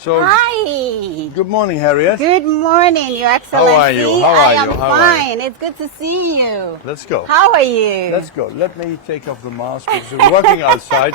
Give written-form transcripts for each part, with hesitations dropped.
So, hi. Good morning, Harriet. Good morning, Your Excellency. How are you? I am fine. It's good to see you. Let's go. How are you? Let's go. Let me take off the mask because we're working outside.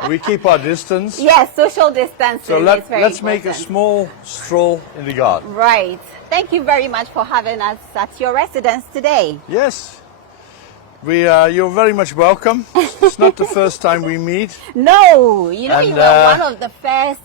And we keep our distance. Yes, social distancing So is very let's make a important. small stroll in the garden. Right. Thank you very much for having us at your residence today. Yes. You're very much welcome. It's not the first time we meet. No, you know, And, you were one of the first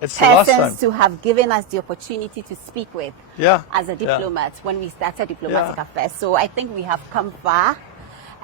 It's the last time. persons to have given us the opportunity to speak with as a diplomat when we started diplomatic affairs. So I think we have come far,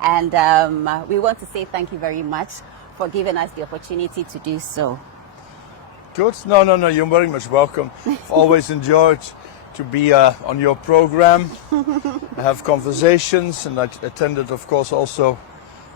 and we want to say thank you very much for giving us the opportunity to do so. Good. No, you're very much welcome. I've always enjoyed to be on your program, have conversations, and I attended, of course, also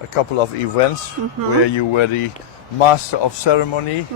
a couple of events where you were the master of ceremony.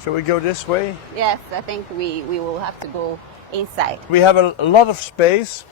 Shall we go this way? Yes, I think we will have to go inside. We have a lot of space.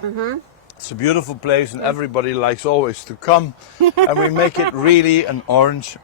It's a beautiful place, and everybody likes always to come, and we make it really an orange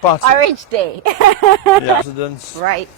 party. Orange Day. Residents. Right.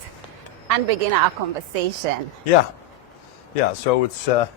And begin our conversation. Yeah, so it's a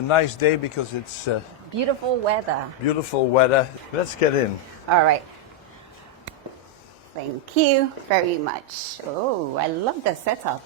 nice day because it's Beautiful weather. beautiful weather. Let's get in. All right. Thank you very much. Oh, I love the setup.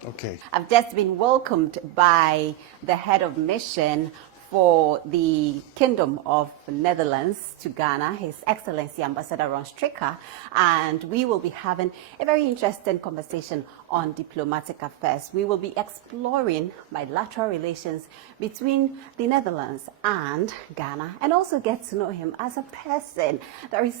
Okay. I've just been welcomed by the head of mission for the Kingdom of Netherlands to Ghana, His Excellency Ambassador Ronald Strikker, and we will be having a very interesting conversation on diplomatic affairs. We will be exploring bilateral relations between the Netherlands and Ghana, and also get to know him as a person. There is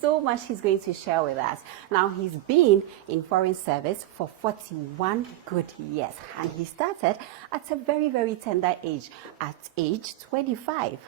so much he's going to share with us. Now, he's been in foreign service for 41 good years, and he started at a very, very tender age, at age 25.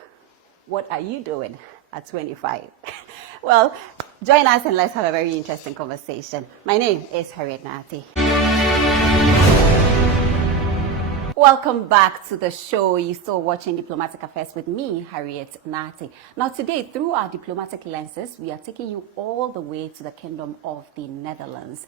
What are you doing at 25? Well, join us and let's have a very interesting conversation. My name is Harriet Nati. Welcome back to the show. You're still watching Diplomatic Affairs with me, Harriet Nati. Now today, through our diplomatic lenses, we are taking you all the way to the Kingdom of the Netherlands.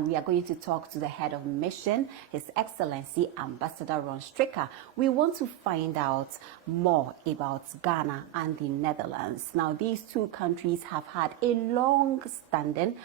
We are going to talk to the head of mission, His Excellency Ambassador Ronald Strikker. We want to find out more about Ghana and the Netherlands. Now, these two countries have had a long-standing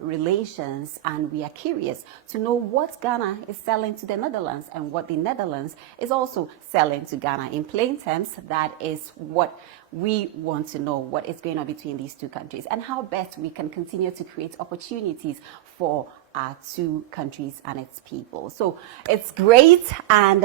relations, and we are curious to know what Ghana is selling to the Netherlands and what the Netherlands is also selling to Ghana. In plain terms, that is what we want to know, what is going on between these two countries and how best we can continue to create opportunities for our two countries and its people. So it's great, and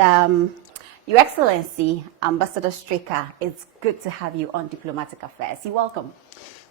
Your Excellency, Ambassador Strikker, it's good to have you on Diplomatic Affairs. You're welcome.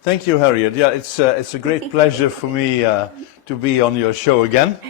Thank you, Harriet. Yeah, it's a great pleasure for me to be on your show again.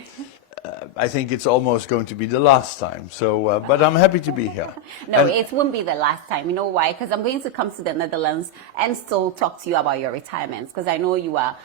I think it's almost going to be the last time, so but I'm happy to be here. No, it won't be the last time. You know why? Because I'm going to come to the Netherlands and still talk to you about your retirement, because I know you are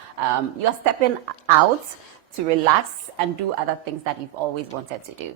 stepping out to relax and do other things that you've always wanted to do.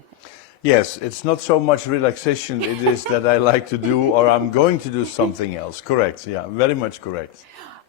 Yes, it's not so much relaxation, it is that I like to do, or I'm going to do something else. Correct, yeah, very much correct.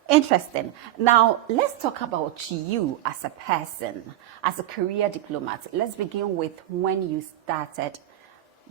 Interesting. Now, let's talk about you as a person, as a career diplomat. Let's begin with when you started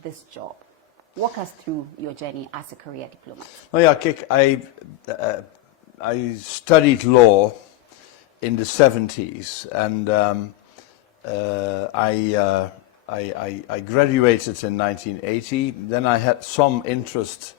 this job. Walk us through your journey as a career diplomat. Oh yeah, Kik, I studied law in the 70s, and I graduated in 1980. Then I had some interest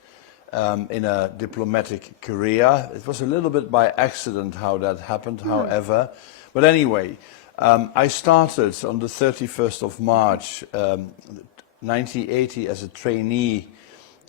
in a diplomatic career. It was a little bit by accident how that happened, however. But anyway, I started on the 31st of March, 1980 as a trainee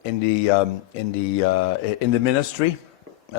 in the ministry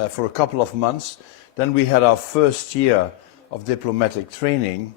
for a couple of months. Then we had our first year of diplomatic training.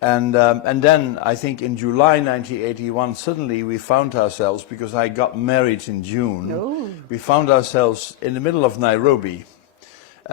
And then I think in July 1981, suddenly we found ourselves, because I got married in June, we found ourselves in the middle of Nairobi,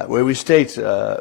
where we stayed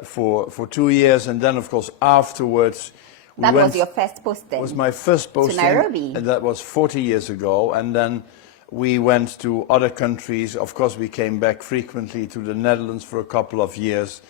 for 2 years, and then of course afterwards That was your first posting? It was my first posting. To Nairobi? And that was 40 years ago, and then we went to other countries. Of course we came back frequently to the Netherlands for a couple of years.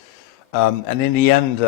And in the end,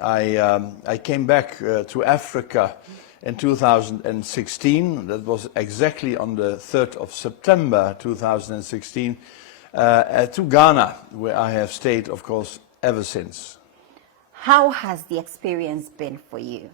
I came back to Africa in 2016. That was exactly on the 3rd of September 2016 to Ghana, where I have stayed, of course, ever since. How has the experience been for you?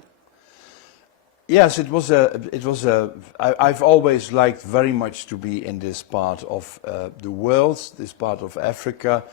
Yes, I've always liked very much to be in this part of the world, this part of Africa,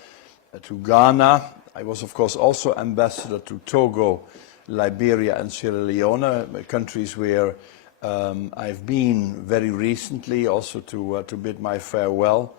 to Ghana. I was, of course, also ambassador to Togo, Liberia and Sierra Leone, countries where I've been very recently, also to bid my farewell.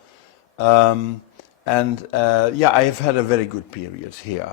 Yeah, I have had a very good period here.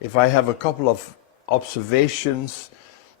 If I have a couple of observations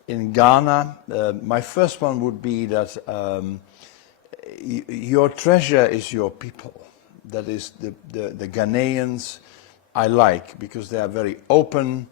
in Ghana, my first one would be that your treasure is your people. That is the Ghanaians I like, because they are very open,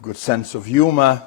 good sense of humor,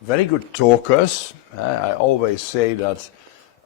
very good talkers. I always say that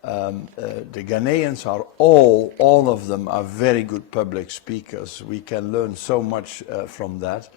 the Ghanaians are all of them are very good public speakers. We can learn so much from that.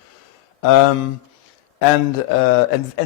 And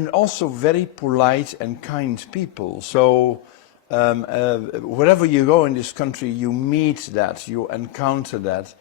also very polite and kind people. So wherever you go in this country, you meet that, you encounter that.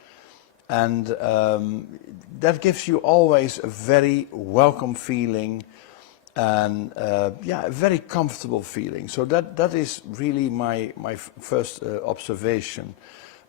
And that gives you always a very welcome feeling and yeah, a very comfortable feeling. So that is really my first observation.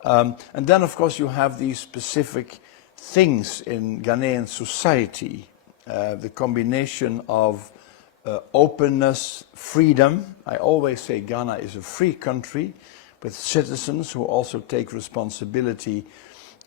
And then, of course, you have these specific things in Ghanaian society. The combination of openness, freedom. I always say Ghana is a free country with citizens who also take responsibility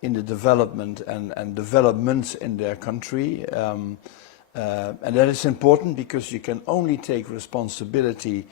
in the development and developments in their country. And that is important because you can only take responsibility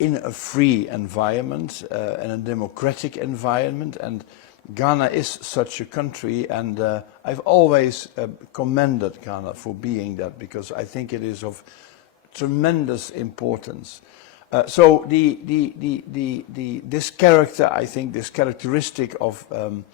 in a free environment, in a democratic environment. And Ghana is such a country, and I've always commended Ghana for being that, because I think it is of tremendous importance. So this character, I think, this characteristic of the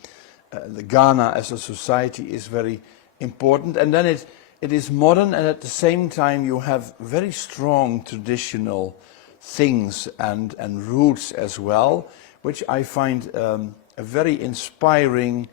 Ghana as a society is very important. And then it is modern, and at the same time you have very strong traditional things and roots as well, which I find a very inspiring,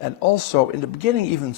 and also in the beginning even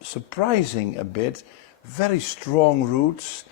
surprising a bit, very strong roots,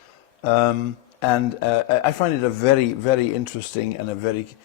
and I find it a very, very interesting and a very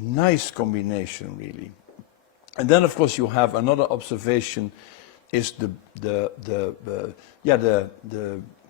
nice combination, really. And then, of course, you have another observation is the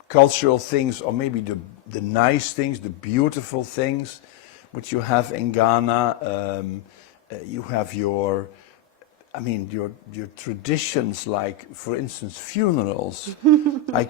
cultural things, or maybe the nice things, the beautiful things which you have in Ghana. You have your traditions, like, for instance, funerals. I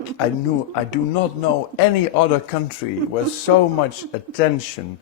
do not know any other country where so much attention,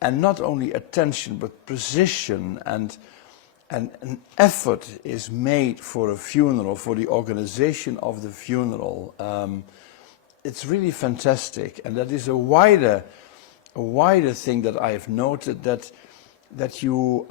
and not only attention, but precision and an effort is made for a funeral, for the organization of the funeral. It's really fantastic, and that is a wider thing that I have noted, that you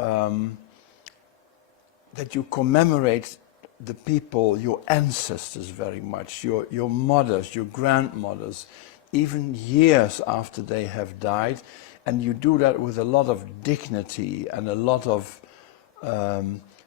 commemorate the people, your ancestors, very much, your mothers, your grandmothers, even years after they have died, and you do that with a lot of dignity and a lot of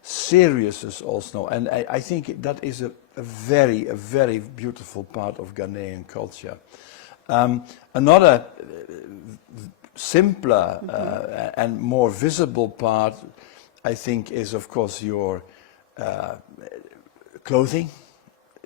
seriousness also. And I think that is a very beautiful part of Ghanaian culture. Another simpler and more visible part, I think, is, of course, your clothing.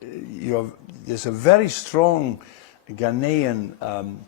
There's a very strong Ghanaian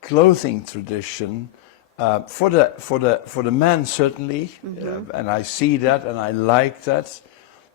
clothing tradition for the man, certainly, and I see that and I like that.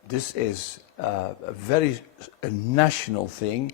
This is a very national thing,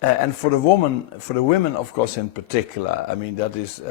and for the women, of course, in particular. I mean, that is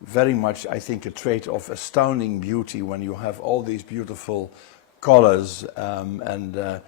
very much, I think, a trait of astounding beauty when you have all these beautiful colors, and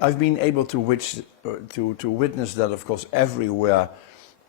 I've been able to witness that, of course, everywhere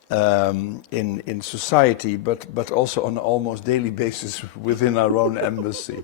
in society, but also on an almost daily basis within our own embassy.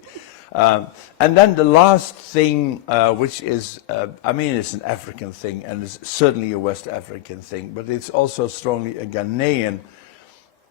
And then the last thing, which is, I mean, it's an African thing, and it's certainly a West African thing, but it's also strongly a Ghanaian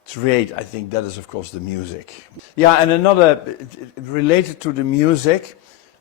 trade, I think that is, of course, the music. Yeah, and another, related to the music,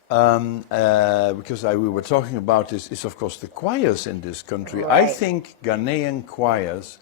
because we were talking about this, is, of course, the choirs in this country. Right. I think Ghanaian choirs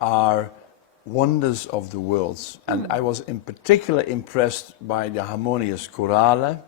are wonders of the world. And I was in particular impressed by the harmonious chorale,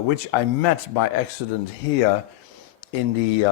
which I met by accident here in the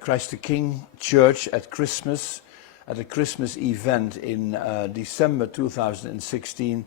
Christ the King Church at Christmas, at a Christmas event in December 2016.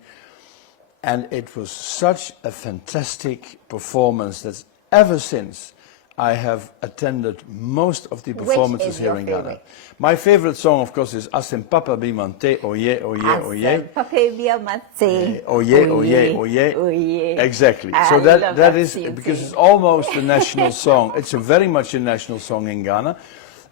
And it was such a fantastic performance that ever since I have attended most of the performances here in Ghana. My favorite song, of course, is Asem Papa Bimante, Oye, Oye, Oye. Papa Bimante. Oye, Oye, Oye. Oye. Exactly. So that is, because it's almost a national song. It's very much a national song in Ghana.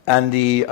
And the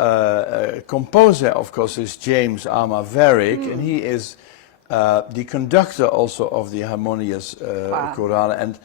composer, of course, is James Arma Varick, and he is the conductor also of the harmonious chorale. And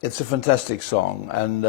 it's a fantastic song, and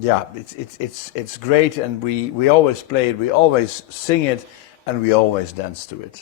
yeah, it's great, and we always play it, we always sing it, and we always dance to it.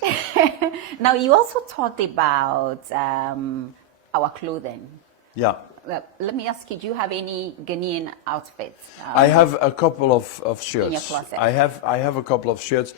Now, you also talked about our clothing. Yeah. Let me ask you, do you have any Ghanaian outfits? I have a couple of shirts. In your closet. I have a couple of shirts,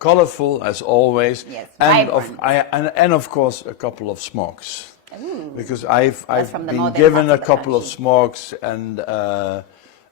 colorful as always, yes, and of course a couple of smocks. Ooh. Because I've been given a couple of smocks, and yeah,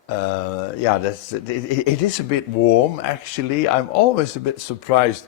it is a bit warm actually. I'm always a bit surprised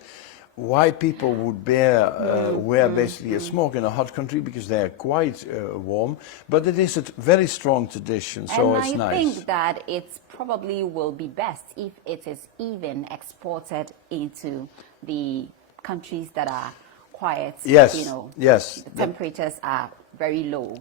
why people would wear basically a smock in a hot country, because they are quite warm. But it is a very strong tradition, so it's nice. And I think that it probably will be best if it is even exported into the countries that are quiet, yes, you know, yes, the temperatures are very low.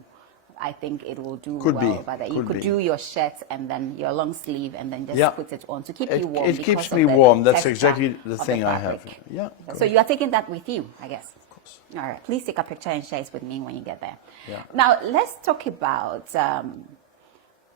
I think it will do could well. Be, but you could do your shirt and then your long sleeve and then just put it on to keep you warm. It keeps me warm. That's exactly the thing I have. Yeah. So you are taking that with you, I guess. Of course. All right. Please take a picture and share it with me when you get there. Yeah. Now let's talk about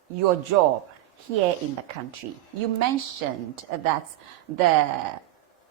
your job here in the country. You mentioned that the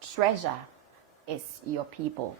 treasure is your people.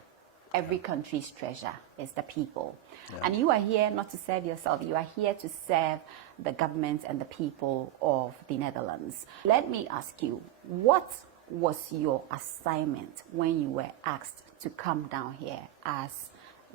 Every country's treasure is the people. Yeah. And you are here not to serve yourself. You are here to serve the government and the people of the Netherlands. Let me ask you, what was your assignment when you were asked to come down here as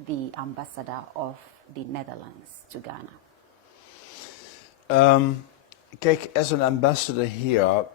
the ambassador of the Netherlands to Ghana? Kijk, as an ambassador here,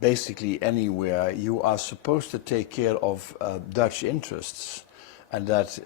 basically anywhere, you are supposed to take care of Dutch interests, and that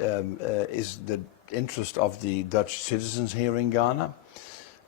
is the interest of the Dutch citizens here in Ghana,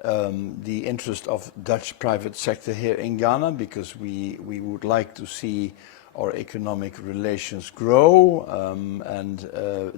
the interest of Dutch private sector here in Ghana, because we would like to see our economic relations grow, and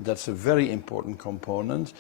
that's a very important component.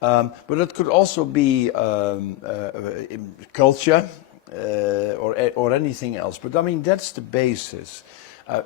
But it could also be culture or anything else. But I mean, that's the basis.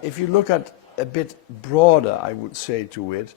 If you look at a bit broader, I would say, to it,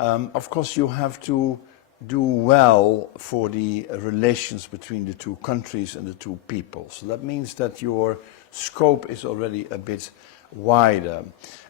of course you have to do well for the relations between the two countries and the two people. So that means that your scope is already a bit wider.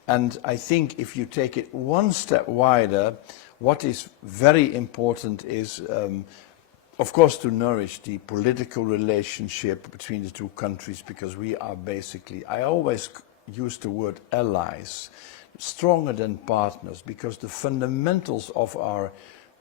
And I think if you take it one step wider, what is very important is, of course, to nourish the political relationship between the two countries, because we are basically, I always use the word allies, stronger than partners, because the fundamentals of our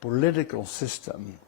political system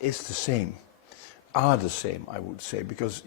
is the same, are the same, I would say, because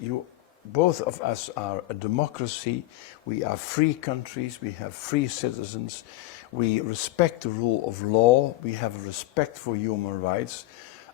both of us are a democracy, we are free countries, we have free citizens, we respect the rule of law, we have a respect for human rights,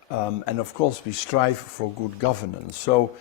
and of course we strive for good governance. So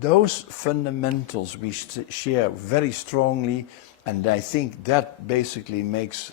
those fundamentals we share very strongly, and I think that basically makes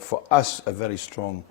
for us a very strong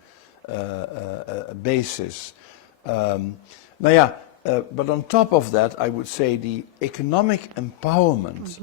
basis. But on top of that, I would say the economic empowerment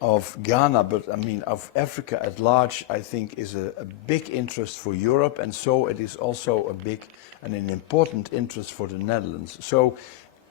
of Ghana, but I mean of Africa at large, I think is a big interest for Europe, and so it is also a big and an important interest for the Netherlands. So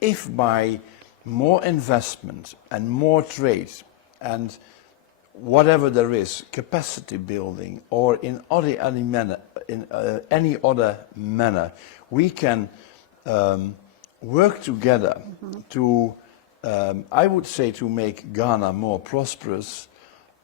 if by more investment and more trade and whatever there is, capacity building, or in any other manner, we can work together to, I would say, to make Ghana more prosperous,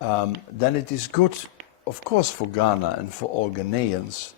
then it is good, of course, for Ghana and for all Ghanaians,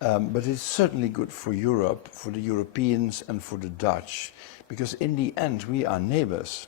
but it's certainly good for Europe, for the Europeans and for the Dutch, because in the end we are neighbors.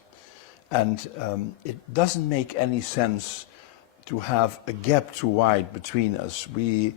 And it doesn't make any sense to have a gap too wide between us. We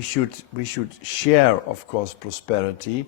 should share, of course, prosperity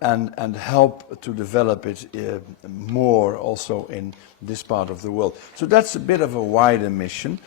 and help to develop it more also in this part of the world. So that's a bit of a wider mission,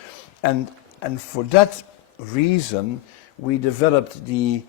and for that reason we developed the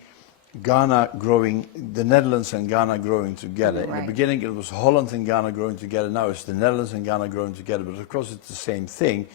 Netherlands and Ghana growing together. Right. In the beginning it was Holland and Ghana growing together, now it's the Netherlands and Ghana growing together, but of course it's the same thing.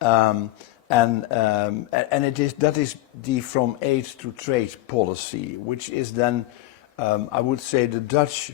And that is the from aid to trade policy, which is then, I would say, the Dutch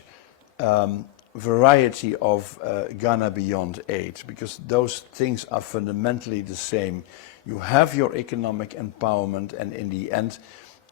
variety of Ghana Beyond Aid, because those things are fundamentally the same. You have your economic empowerment, and in the end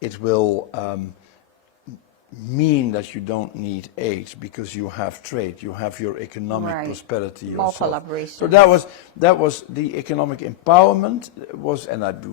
it will mean that you don't need aid because you have trade, you have your economic prosperity yourself. More collaboration. So that was the economic empowerment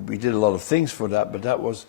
we did a lot of things for that, but that was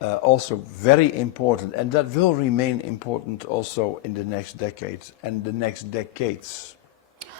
also very important, and that will remain important also in the next decade and the next decades.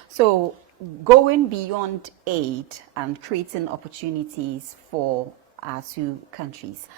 So going beyond aid and creating opportunities for our two countries,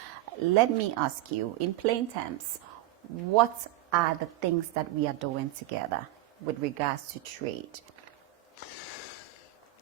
let me ask you, in plain terms, what are the things that we are doing together with regards to trade?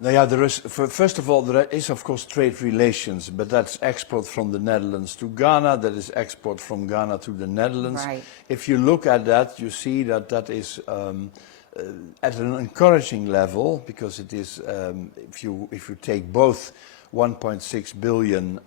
Now, yeah, first of all, there is of course trade relations, but that's export from the Netherlands to Ghana, that is export from Ghana to the Netherlands. Right. If you look at that, you see that that is at an encouraging level, because it is, if you take both 1.6 billion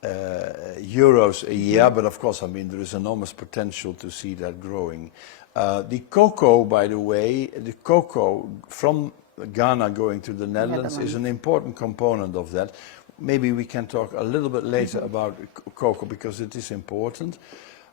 euros a year, but of course, I mean, there is enormous potential to see that growing. The cocoa, by the way, the cocoa from Ghana going to the Netherlands is an important component of that. Maybe we can talk a little bit later about cocoa, because it is important.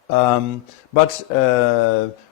But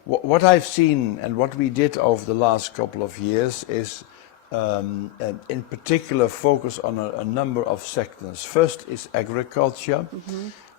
what I've seen and what we did over the last couple of years is in particular focus on a number of sectors. First is agriculture,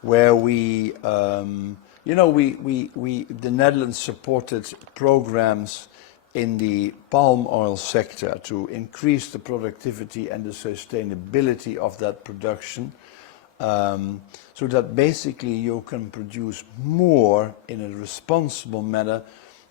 where we, the Netherlands supported programs in the palm oil sector to increase the productivity and the sustainability of that production, so that basically you can produce more in a responsible manner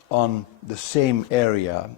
on the same area,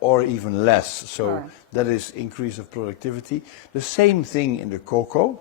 or even less. So that is increase of productivity. The same thing in the cocoa.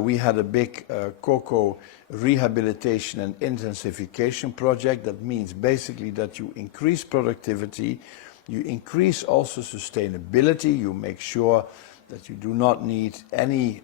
We had a big cocoa rehabilitation and intensification project. That means basically that you increase productivity, you increase also sustainability, you make sure that you do not need any,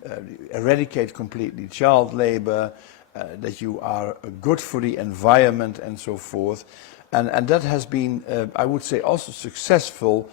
eradicate completely child labor, that you are good for the environment and so forth. And that has been, I would say, also successful.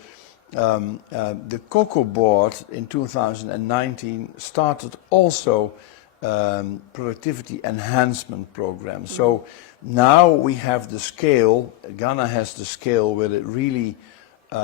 The Cocoa Board in 2019 started also productivity enhancement programs. So now we have the scale, Ghana has the scale where it really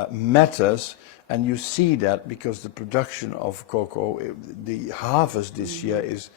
matters, and you see that because the production of cocoa, the harvest this year is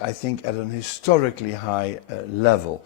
I think at an historically high level.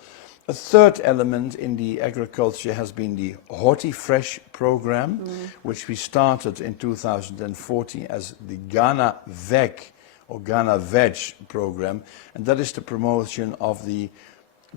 A third element in the agriculture has been the Horti-Fresh program, which we started in 2014 as the Ghana VEG or Ghana Veg program, and that is the promotion of the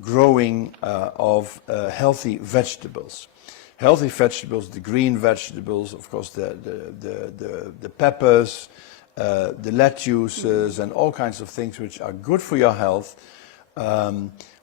growing of healthy vegetables. Healthy vegetables, the green vegetables, of course, the peppers, the lettuces, and all kinds of things which are good for your health,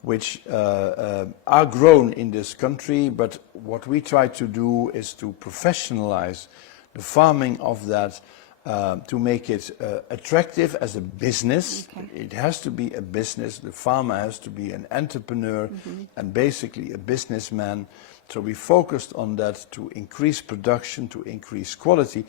which are grown in this country. But what we try to do is to professionalize the farming of that, to make it attractive as a business. It has to be a business. The farmer has to be an entrepreneur and basically a businessman. So we focused on that to increase production, to increase quality,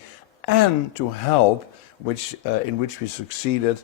and to help, in which we succeeded,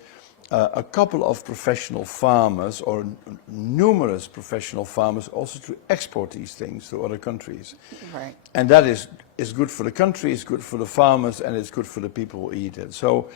a couple of professional farmers, or numerous professional farmers, also to export these things to other countries. Right. And that is good for the country, it's good for the farmers, and it's good for the people who eat it. So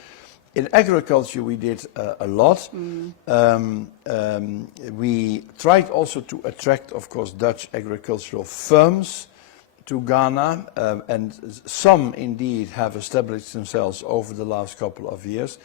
in agriculture we did a lot. We tried also to attract, of course, Dutch agricultural firms to Ghana, and some indeed have established themselves over the last couple of years.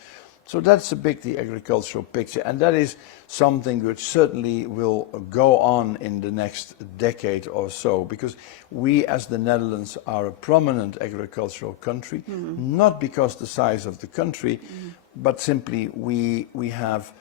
So that's the agricultural picture, and that is something which certainly will go on in the next decade or so, because we as the Netherlands are a prominent agricultural country, not because the size of the country, but simply we have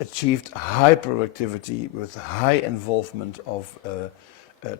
achieved high productivity with high involvement of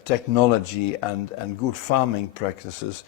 technology and good farming practices.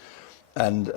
And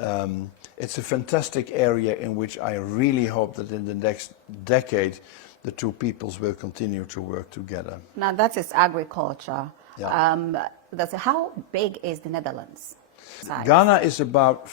it's a fantastic area in which I really hope that in the next decade the two peoples will continue to work together. Now that is agriculture. Yeah. How big is the Netherlands? Size? Ghana is about,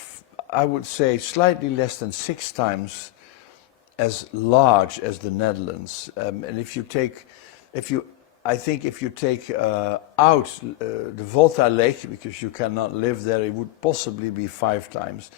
I would say, slightly less than 6 times as large as the Netherlands. And if you take out the Volta Lake, because you cannot live there, it would possibly be 5 times.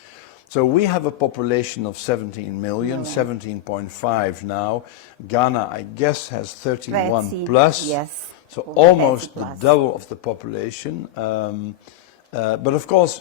So we have a population of 17 million, 17.5 now. Ghana, I guess, has 31 plus. Yes. So almost the double of the population. But of course,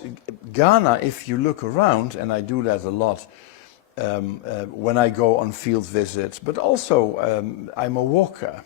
Ghana, if you look around, and I do that a lot, when I go on field visits, but also I'm a walker.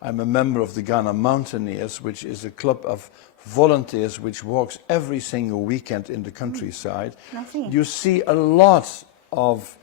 I'm a member of the Ghana Mountaineers, which is a club of volunteers which walks every single weekend in the countryside. You see a lot of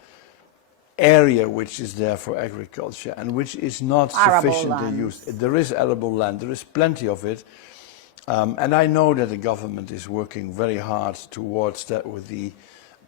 area which is there for agriculture and which is not sufficiently used. There is arable land, there is plenty of it. And I know that the government is working very hard towards that with the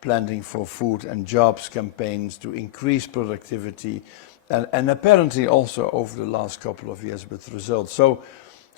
Planting for Food and Jobs campaigns to increase productivity. And apparently also over the last couple of years with results. So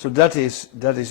that is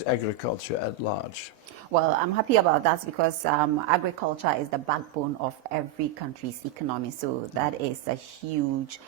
agriculture at large. Well, I'm happy about that because agriculture is the backbone of every country's economy. So that is a huge,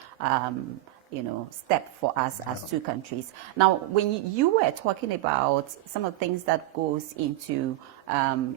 step for us as two countries. Now, when you were talking about some of the things that goes into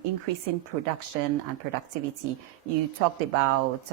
increasing production and productivity, you talked about.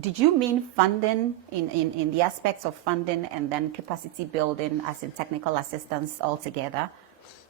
Did you mean funding in the aspects of funding and then capacity building as in technical assistance altogether?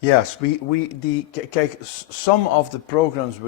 Yes, some of the programs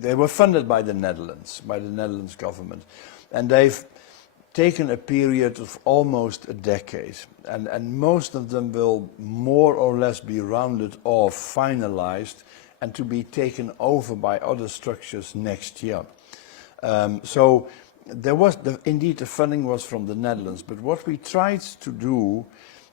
they were funded by the Netherlands government, and they've taken a period of almost a decade, and most of them will more or less be rounded off, finalized, and to be taken over by other structures next year. So there was, indeed the funding was from the Netherlands, but what we tried to do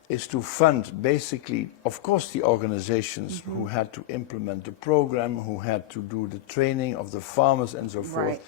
is to fund basically, of course, the organizations who had to implement the program, who had to do the training of the farmers and so forth,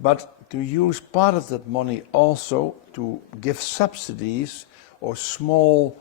but to use part of that money also to give subsidies or small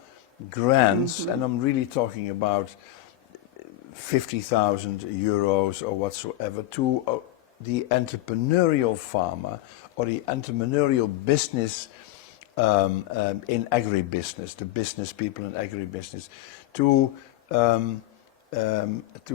grants, and I'm really talking about 50,000 euros or whatsoever, to the entrepreneurial farmer or the entrepreneurial business in agribusiness, the business people in agribusiness, to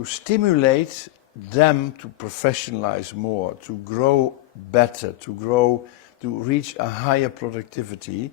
stimulate them to professionalize more, to grow better, to reach a higher productivity.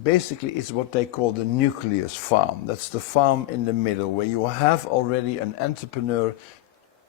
Basically, it's what they call the nucleus farm. That's the farm in the middle where you have already an entrepreneur,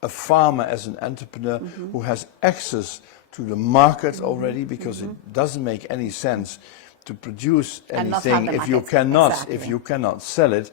a farmer as an entrepreneur who has access to the market already, because it doesn't make any sense to produce anything if you cannot sell it.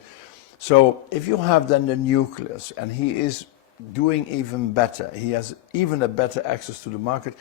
So if you have then the nucleus, and he is doing even better, he has even a better access to the market,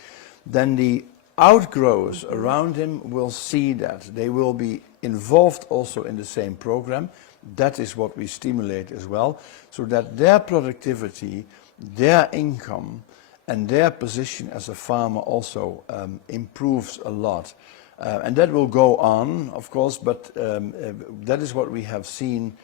then the outgrowers around him will see that. They will be involved also in the same program. That is what we stimulate as well, so that their productivity, their income, and their position as a farmer also improves a lot. And that will go on, of course, but that is what we have seen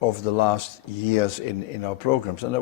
over the last years in our programs. And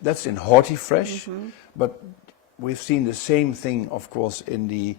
that's in Hortifresh, but we've seen the same thing, of course, in the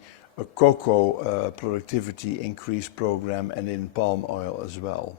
cocoa productivity increase program and in palm oil as well.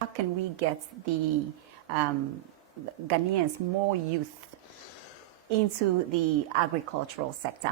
How can we get the Ghanaians, more youth, into the agricultural sector?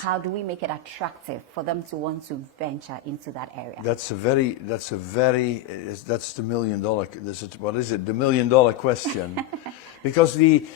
How do we make it attractive for them to want to venture into that area? That's the $1 million. What is it? The $1 million question. Because the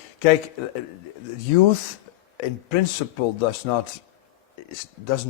youth, in principle, doesn't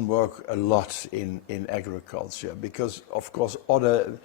work a lot in agriculture, because of course other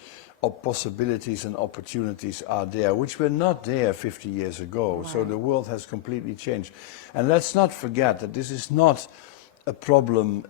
possibilities and opportunities are there, which were not there 50 years ago. Right. So the world has completely changed. And let's not forget that this is not a problem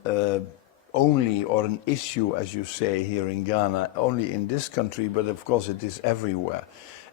only, or an issue, as you say, here in Ghana, only in this country, but of course it is everywhere.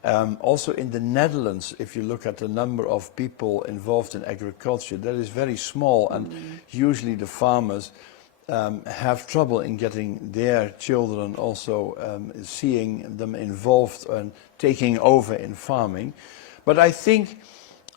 Also in the Netherlands, if you look at the number of people involved in agriculture, that is very small, and usually the farmers have trouble in getting their children also seeing them involved and taking over in farming. But I think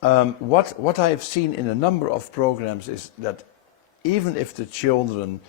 what I have seen in a number of programs is that even if the children,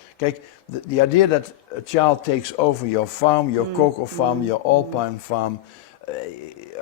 the idea that a child takes over your farm, your cocoa farm, your alpine farm,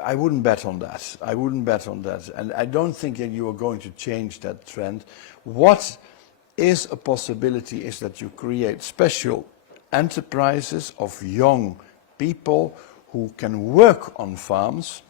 I wouldn't bet on that. I wouldn't bet on that. And I don't think that you are going to change that trend. What is a possibility is that you create special enterprises of young people who can work on farms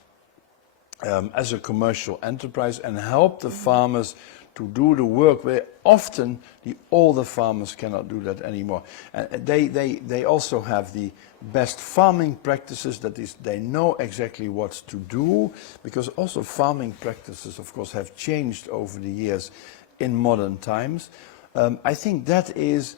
as a commercial enterprise and help the farmers to do the work where often the older farmers cannot do that anymore. And they also have the best farming practices, that is, they know exactly what to do, because also farming practices, of course, have changed over the years in modern times. I think that is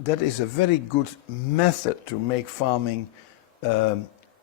a very good method to make farming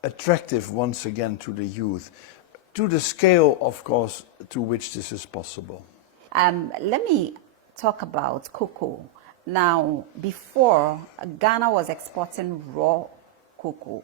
attractive once again to the youth, to the scale, of course, to which this is possible. Let me talk about cocoa. Now, before, Ghana was exporting raw cocoa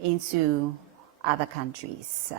into other countries.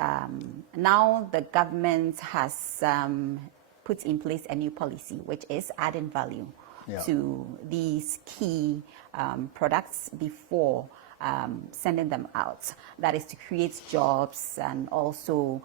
Now the government has put in place a new policy, which is adding value to these key products before sending them out. That is to create jobs and also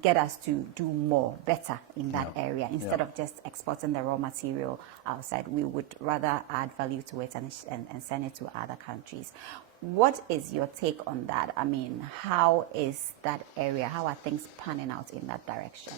get us to do more, better in that area. Instead of just exporting the raw material outside, we would rather add value to it and send it to other countries. What is your take on that? I mean, how is that area, how are things panning out in that direction?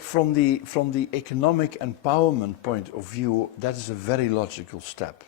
From the economic empowerment point of view, that is a very logical step.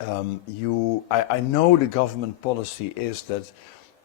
I know the government policy is that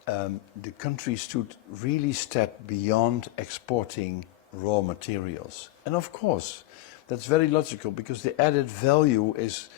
the countries should really step beyond exporting raw materials. And of course, that's very logical, because the added value is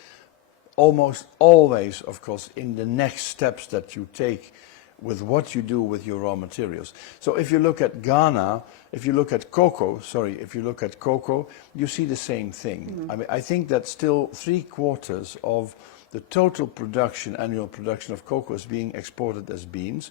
almost always, of course, in the next steps that you take with what you do with your raw materials. So if you look at Ghana, if you look at cocoa, you see the same thing. I mean, I think that still 3/4 of the total production, annual production of cocoa, is being exported as beans,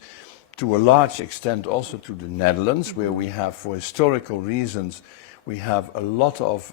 to a large extent also to the Netherlands, where we have, for historical reasons, we have a lot of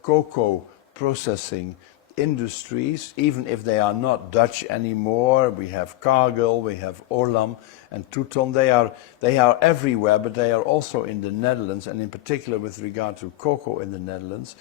cocoa processing industries, even if they are not Dutch anymore. We have Cargill, we have Olam and Touton. They are everywhere, but they are also in the Netherlands, and in particular with regard to cocoa in the Netherlands.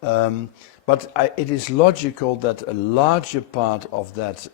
But it is logical that a larger part of that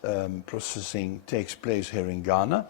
processing takes place here in Ghana.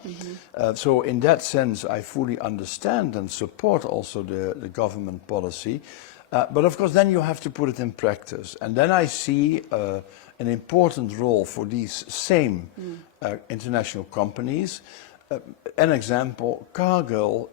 So in that sense, I fully understand and support also the government policy. But of course, then you have to put it in practice. And then I see an important role for these same international companies. An example, Cargill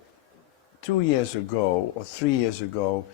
2 years ago or 3 years ago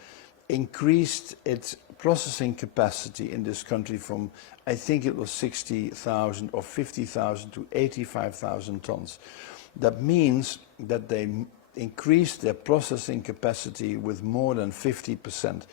increased its processing capacity in this country from, I think it was 60,000 or 50,000 to 85,000 tons. That means that they increased their processing capacity with more than 50%.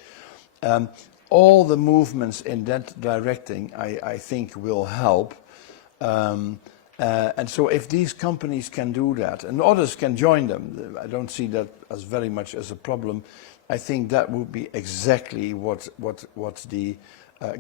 All the movements in that direction, I think, will help. And so if these companies can do that, and others can join them, I don't see that as very much as a problem. I think that would be exactly what the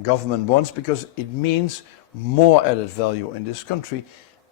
government wants, because it means more added value in this country,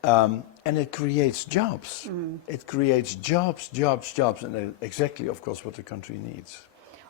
and it creates jobs. It creates jobs, and exactly, of course, what the country needs.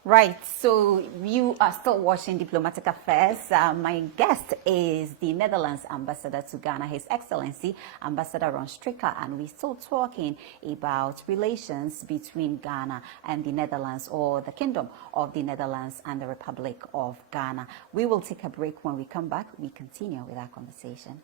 Right, so you are still watching Diplomatic Affairs. My guest is the Netherlands Ambassador to Ghana, His Excellency Ambassador Ronald Strikker, and we're still talking about relations between Ghana and the Netherlands, or the Kingdom of the Netherlands and the Republic of Ghana. We will take a break. When we come back, we continue with our conversation.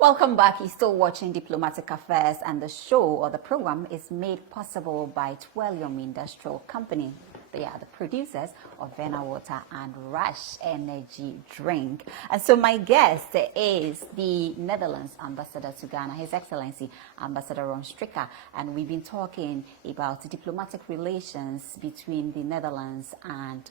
Welcome back. You're still watching Diplomatic Affairs, and the show or the program is made possible by Twelium Industrial Company. They are the producers of Vena Water and Rush Energy Drink. And so my guest is the Netherlands Ambassador to Ghana, His Excellency Ambassador Ron Strikker. And we've been talking about diplomatic relations between the Netherlands and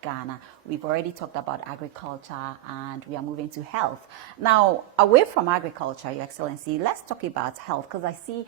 Ghana. We've already talked about agriculture, and we are moving to health. Now, away from agriculture, Your Excellency, let's talk about health, because I see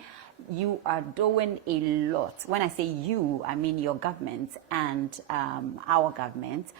you are doing a lot. When I say you, I mean your government and our government.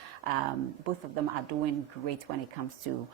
Both of them are doing great when it comes to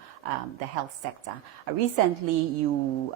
the health sector. Recently, you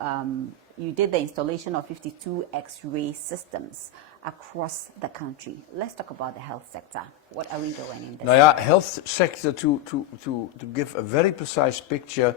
did the installation of 52 X-ray systems across the country. Let's talk about the health sector. What are we doing in this? Now, yeah, health sector, to give a very precise picture,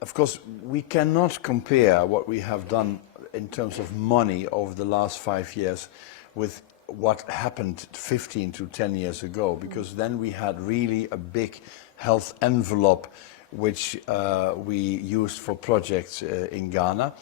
of course, we cannot compare what we have done in terms of money over the last 5 years with what happened 15 to 10 years ago, because then we had really a big health envelope which we used for projects in Ghana.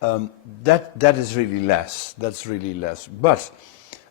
That is really less. That's really less. But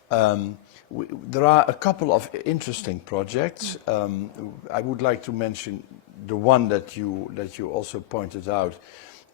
there are a couple of interesting projects. I would like to mention the one that you also pointed out,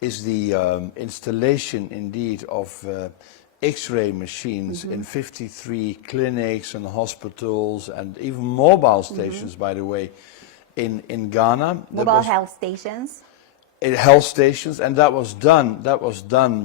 is the installation indeed of X-ray machines in 53 clinics and hospitals and even mobile stations, by the way, in Ghana. Mobile health stations? Health stations, and that was done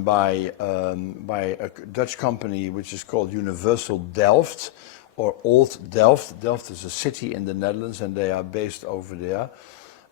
by a Dutch company which is called Universal Delft, or Old Delft. Delft is a city in the Netherlands, and they are based over there.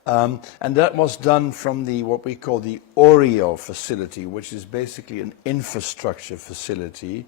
And that was done from what we call the Oreo facility, which is basically an infrastructure facility.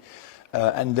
And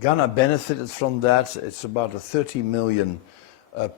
Ghana benefited from that. It's about a 30 million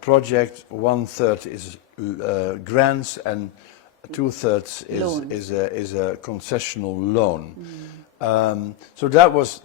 project. 1/3 is grants, and 2/3 is a concessional loan. So that was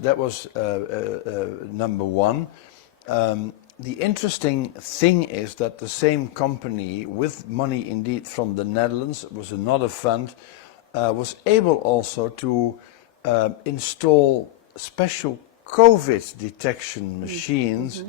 number one. The interesting thing is that the same company, with money indeed from the Netherlands, it was another fund, was able also to install special COVID detection machines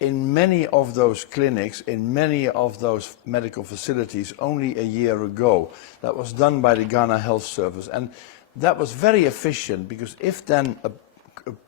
in many of those clinics, in many of those medical facilities only a year ago. That was done by the Ghana Health Service. And that was very efficient, because if then a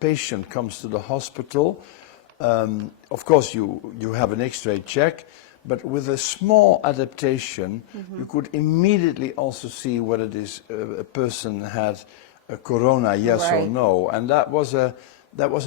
patient comes to the hospital, of course, you have an X-ray check, but with a small adaptation, you could immediately also see whether this a person had a corona, yes or no. And that was a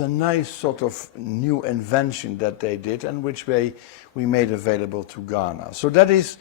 nice sort of new invention that they did, and which we made available to Ghana. So that is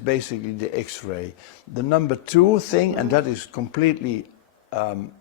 basically the X-ray. The number two thing, and that is completely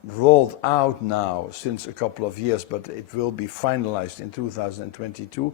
rolled out now since a couple of years, but it will be finalized in 2022,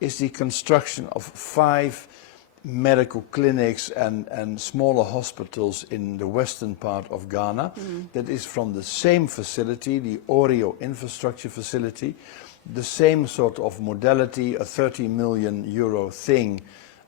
is the construction of 5 medical clinics and smaller hospitals in the western part of Ghana. That is from the same facility, the Oreo infrastructure facility, the same sort of modality, a 30 million euro thing,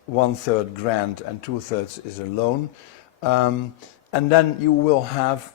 1/3 grant and 2/3 is a loan. And then you will have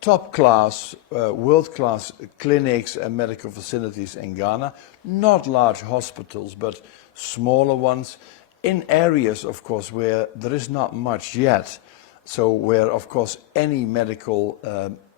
top-class, world-class clinics and medical facilities in Ghana, not large hospitals, but smaller ones, in areas, of course, where there is not much yet. So where, of course, any medical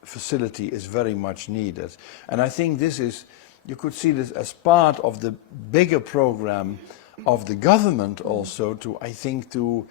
facility is very much needed. And I think this is, you could see this as part of the bigger program of the government also to, I think, to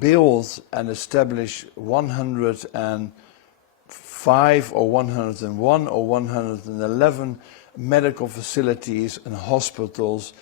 build and establish 105 or 101 or 111 medical facilities and hospitals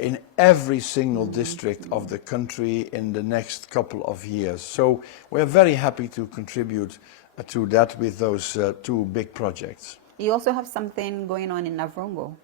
in every single district of the country in the next couple of years. So we're very happy to contribute to that with those two big projects. You also have something going on in Navrongo.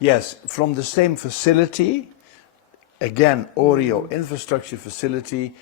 Yes, from the same facility, again, Oreo infrastructure facility,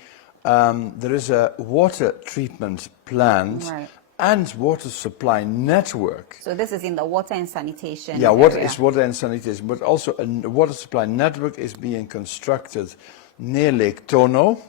there is a water treatment plant and water supply network. So this is in the water and sanitation area. It's water and sanitation, but also a water supply network is being constructed near Lake Tono,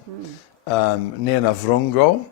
near Navrongo.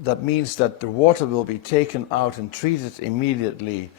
That means that the water will be taken out and treated immediately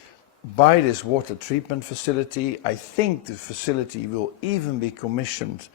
by this water treatment facility. I think the facility will even be commissioned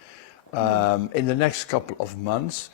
in the next couple of months.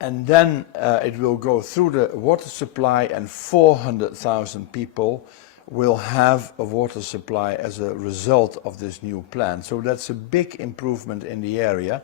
And then it will go through the water supply, and 400,000 people will have a water supply as a result of this new plan. So that's a big improvement in the area.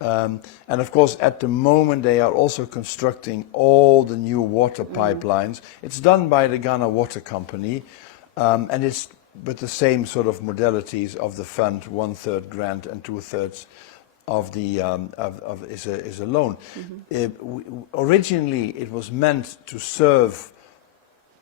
And of course, at the moment, they are also constructing all the new water pipelines. It's done by the Ghana Water Company, and it's with the same sort of modalities of the fund, 1/3 grant and 2/3 of the is a loan. Originally, it was meant to serve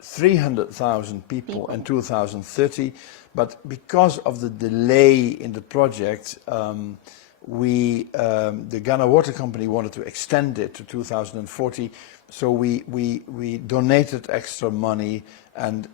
300,000 people in 2030, but because of the delay in the project, the Ghana Water Company wanted to extend it to 2040, so we donated extra money and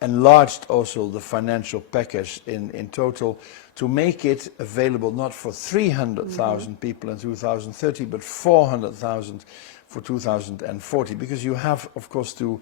enlarged also the financial package in total to make it available not for 300,000 people in 2030, but 400,000 for 2040, because you have, of course, to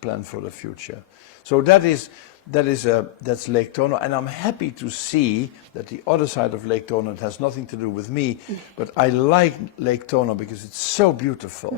plan for the future. So that's Lake Tono, and I'm happy to see that the other side of Lake Tono, it has nothing to do with me, but I like Lake Tono because it's so beautiful,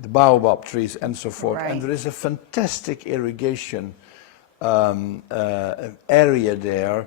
the baobab trees and so forth, and there is a fantastic irrigation area there,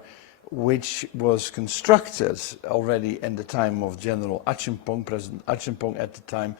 which was constructed already in the time of General Achimpong, President Achimpong at the time,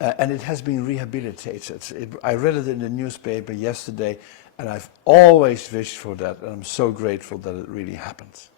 and it has been rehabilitated. I read it in the newspaper yesterday, and I've always wished for that, and I'm so grateful that it really happened.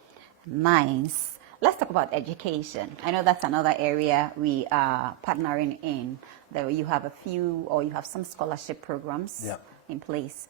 Nice. Let's talk about education. I know that's another area we are partnering in. There you have a few, or you have some scholarship programs in place.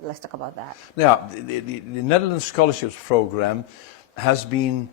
Let's talk about that. Yeah, the Netherlands Scholarships Program has been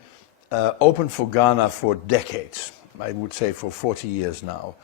open for Ghana for decades. I would say for 40 years now.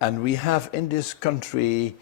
And we have in this country,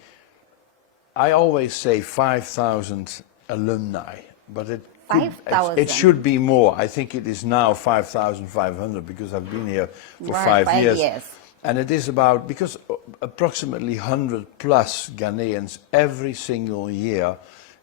I always say 5,000 alumni, but it should be more. I think it is now 5,500 because I've been here for 5 years. And it is about, because approximately 100 plus Ghanaians every single year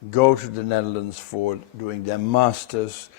go to the Netherlands for doing their masters,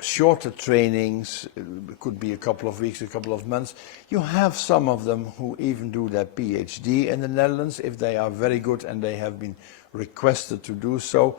shorter trainings, it could be a couple of weeks, a couple of months. You have some of them who even do their PhD in the Netherlands if they are very good and they have been requested to do so.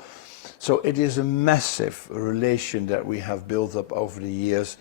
So it is a massive relation that we have built up over the years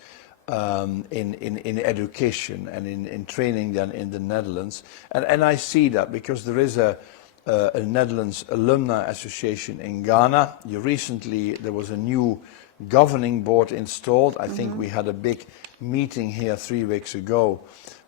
in education and in training then in the Netherlands. And I see that because there is a Netherlands Alumni Association in Ghana. There was a new governing board installed. I think we had a big meeting here 3 weeks ago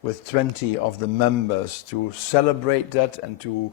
with 20 of the members to celebrate that and to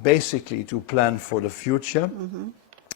basically to plan for the future.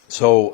So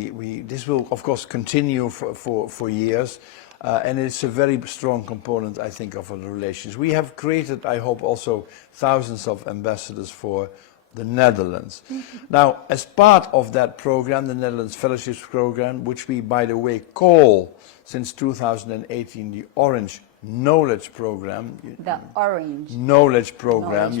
this will of course continue for years. And it's a very strong component, I think, of our relations. We have created, I hope, also thousands of ambassadors for the Netherlands. Now, as part of that program, the Netherlands Fellowships Program, which we, by the way, call since 2018 the Orange Knowledge Program. The Orange Knowledge Program,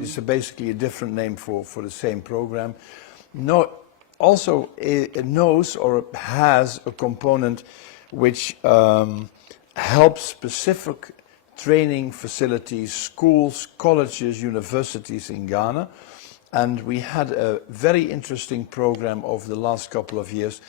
it's basically a different name for the same program. Also, it knows or has a component which helps specific training facilities, schools, colleges, universities in Ghana. And we had a very interesting program over the last couple of years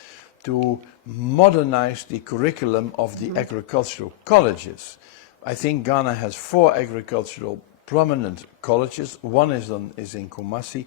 to modernize the curriculum of the agricultural colleges. I think Ghana has 4 agricultural prominent colleges. One is in Kumasi,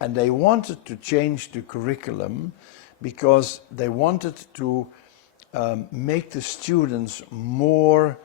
and they wanted to change the curriculum because they wanted to make the students more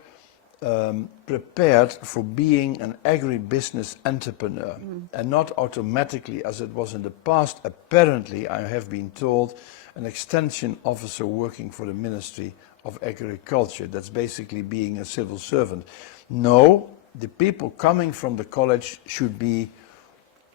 prepared for being an agribusiness entrepreneur, and not automatically, as it was in the past, apparently, I have been told, an extension officer working for the Ministry of Agriculture. That's basically being a civil servant. No, the people coming from the college should be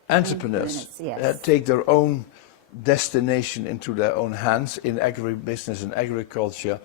entrepreneurs, yes. Take their own destination into their own hands in agribusiness and agriculture,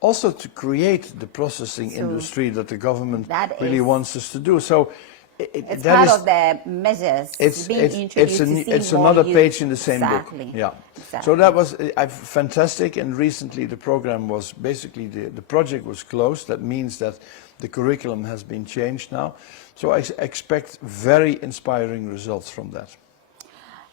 also to create the processing industry that the government really wants us to do. So it's part of the measures being introduced. It's another page in the same book. Yeah. Exactly. So that was fantastic, and recently the program was basically, the project was closed. That means that the curriculum has been changed now. So I expect very inspiring results from that.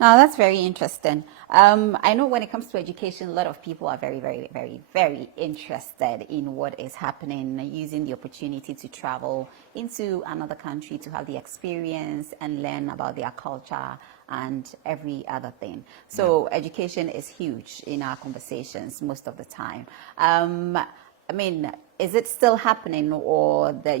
Now, that's very interesting. I know when it comes to education, a lot of people are very, very, very, very interested in what is happening, using the opportunity to travel into another country to have the experience and learn about their culture and every other thing. So education is huge in our conversations most of the time. I mean, is it still happening, or that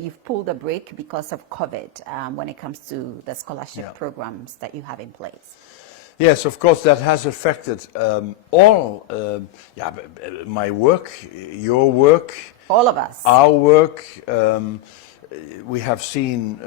you've pulled a break because of COVID when it comes to the scholarship programs that you have in place? Yes, of course, that has affected all, my work, your work. All of us. Our work. We have seen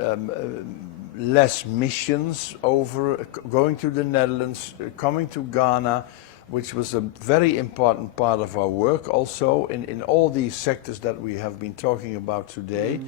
less missions going to the Netherlands, coming to Ghana, which was a very important part of our work also in all these sectors that we have been talking about today.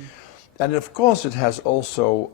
And of course it has also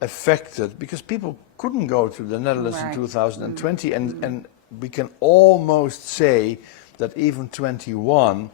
affected, because people couldn't go to the Netherlands in 2020, and we can almost say that even 21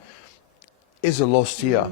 is a lost year,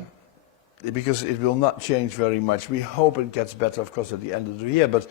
because it will not change very much. We hope it gets better, of course, at the end of the year, but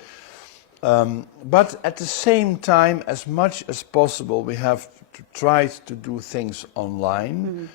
at the same time, as much as possible, we have to try to do things online.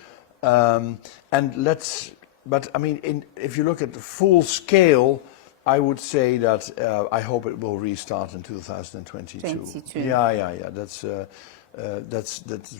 But I mean, if you look at the full scale, I would say that I hope it will restart in 2022. Yeah. That's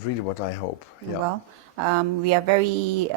really what I hope. Yeah. Well, we are very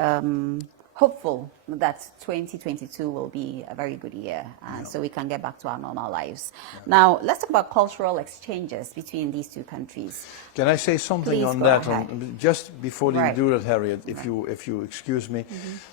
hopeful that 2022 will be a very good year, so we can get back to our normal lives. Now, let's talk about cultural exchanges between these two countries. Can I say something Please on go that? ahead. Just before you do that, Harriet, if you excuse me.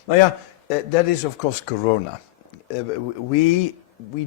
Now, that is, of course, Corona. We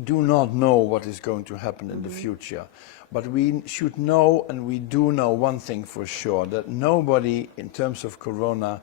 do not know what is going to happen in the future, but we should know, and we do know one thing for sure, that nobody in terms of Corona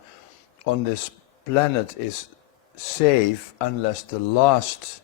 on this planet is safe unless the last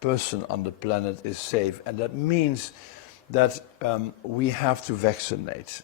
person on the planet is safe, and that means that we have to vaccinate.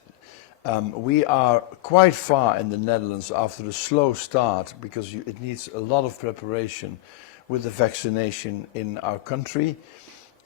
We are quite far in the Netherlands after a slow start, because it needs a lot of preparation with the vaccination in our country.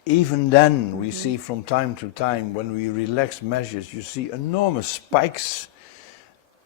Even then, we see from time to time, when we relax measures, you see enormous spikes,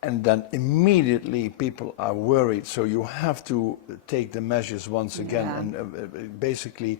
and then immediately people are worried. So you have to take the measures once again and basically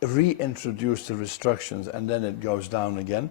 reintroduce the restrictions, and then it goes down again.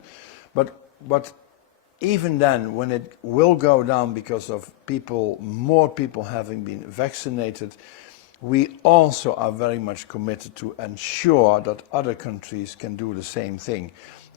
But even then, when it will go down because of more people having been vaccinated, we also are very much committed to ensure that other countries can do the same thing.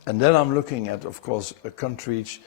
And then I'm looking at, of course, countries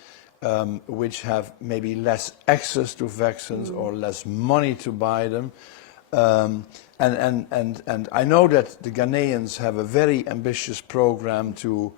which have maybe less access to vaccines or less money to buy them. And I know that the Ghanaians have a very ambitious program to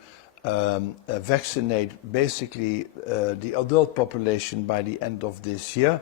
vaccinate basically the adult population by the end of this year.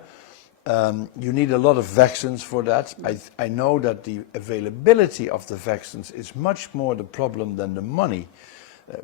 You need a lot of vaccines for that. I know that the availability of the vaccines is much more the problem than the money,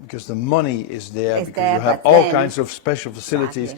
because the money is there, because you have all kinds of special facilities.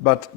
But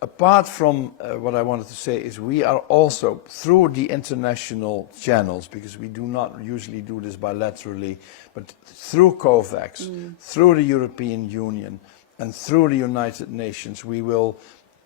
apart from what I wanted to say is, we are also, through the international channels, because we do not usually do this bilaterally, but through COVAX, through the European Union, and through the United Nations, we will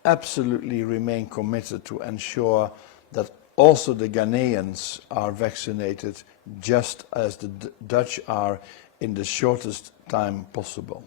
absolutely remain committed to ensure that also the Ghanaians are vaccinated just as the Dutch are in the shortest time possible.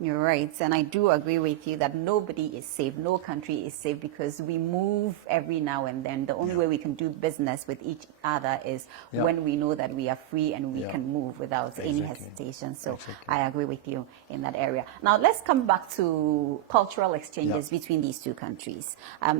You're right, and I do agree with you that nobody is safe, no country is safe, because we move every now and then. The only way we can do business with each other is when we know that we are free and we can move without any hesitation. So I agree with you in that area. Now let's come back to cultural exchanges between these two countries.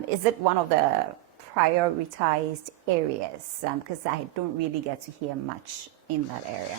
Is it one of the prioritized areas? Because I don't really get to hear much in that area.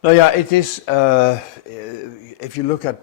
No, yeah, it is. If you look at,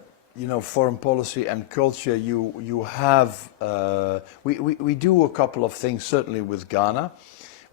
foreign policy and culture, you have. We do a couple of things certainly with Ghana.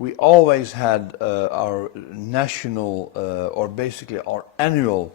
We always had our national, or basically our annual,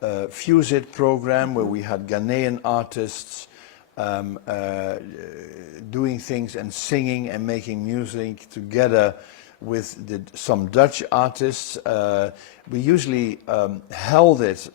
FUSIT program, where we had Ghanaian artists doing things and singing and making music together with some Dutch artists. We usually held it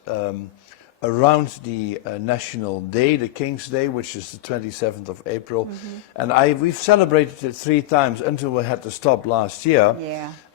around the National Day, the King's Day, which is the 27th of April. And we've celebrated it 3 times until we had to stop last year.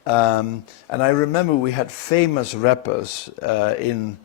And I remember we had famous rappers in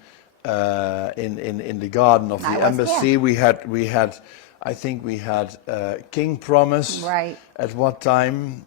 the garden of the embassy. We had I think we had King Promise at what time.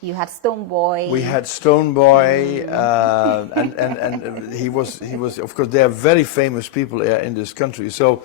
You had Stone Boy. We had Stone Boy, and he was of course, they are very famous people in this country. So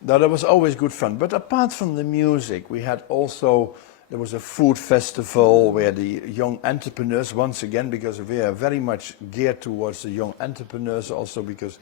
that was always good fun. But apart from the music, we had also, there was a food festival where the young entrepreneurs, once again, because we are very much geared towards the young entrepreneurs, also because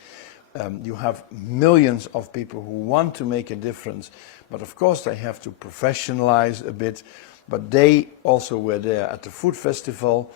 you have millions of people who want to make a difference, but of course they have to professionalize a bit. But they also were there at the food festival.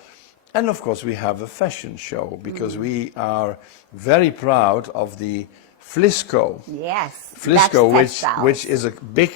And of course we have a fashion show, because we are very proud of the Flisco. Yes, Flisco, which is a big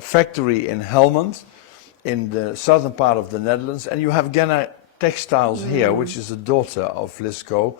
factory in Helmond, in the southern part of the Netherlands. And you have Ghana Textiles here, which is the daughter of Flisco.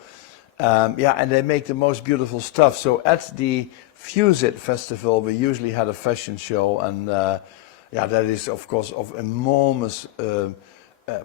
And they make the most beautiful stuff. So at the FUSIT festival, we usually had a fashion show, and that is of course of enormous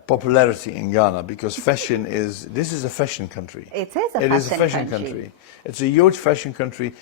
popularity in Ghana, because this is a fashion country. It is a fashion country. It's a huge fashion country,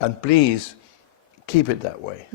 and please keep it that way.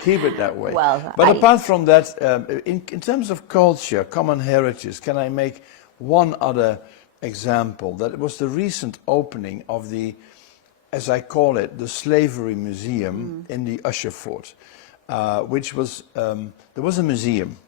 Keep it that way. But apart from that, in terms of culture, common heritage, can I make one other example? That was the recent opening of the, as I call it, the Slavery Museum in the Usher Fort, which was, there was a museum.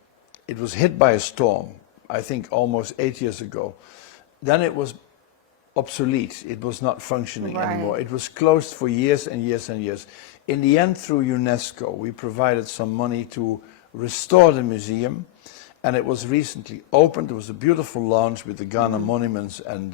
It was hit by a storm, I think almost 8 years ago. Then it was obsolete. It was not functioning anymore. It was closed for years and years and years. In the end, through UNESCO, we provided some money to restore the museum. And it was recently opened. There was a beautiful lounge with the Ghana Monuments and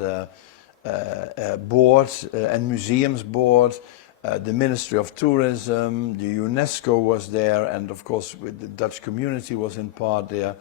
Board and Museums Board. The Ministry of Tourism, the UNESCO was there, and of course with the Dutch community was in part there.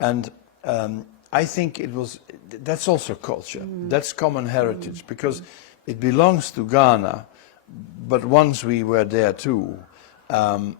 And I think that's also culture. That's common heritage, because it belongs to Ghana, but once we were there too. And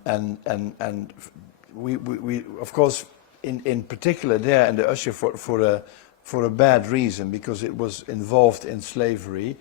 we of course, in particular there in the Usher for a bad reason, because it was involved in slavery.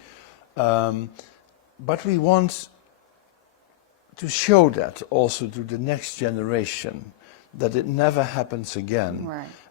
But we want to show that also to the next generation, that it never happens again.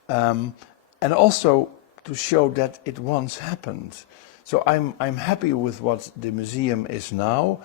And also to show that it once happened. So I'm happy with what the museum is now,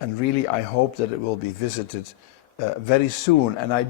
and really I hope that it will be visited very soon. And I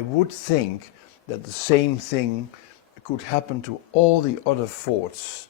would think that the same thing could happen to all the other forts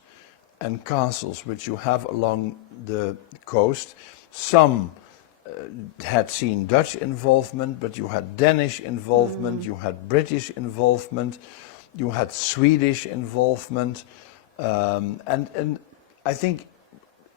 and castles which you have along the coast. Some had seen Dutch involvement, but you had Danish involvement, you had British involvement, you had Swedish involvement, and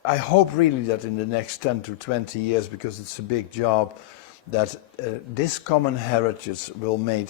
I hope really that in the next 10 to 20 years, because it's a big job, that this common heritage will be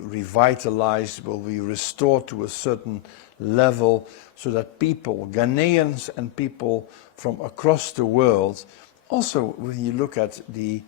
revitalized, will be restored to a certain level, so that people, Ghanaians and people from across the world, also when you look at the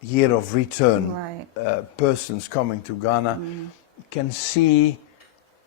year of return, persons coming to Ghana, can see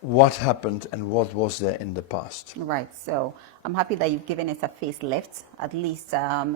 what happened and what was there in the past. Right. So I'm happy that you've given it a facelift. At least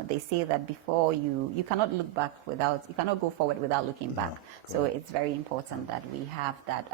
they say that before you cannot look back without, you cannot go forward without looking back. So it's very important that we have that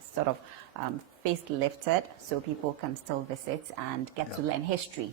sort of facelifted, so people can still visit and get to learn history,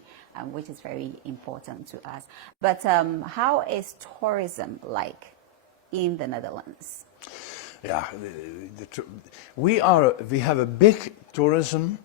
which is very important to us. But how is tourism like in the Netherlands? Yeah, we have a big tourism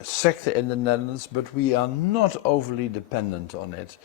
sector in the Netherlands, but we are not overly dependent on it.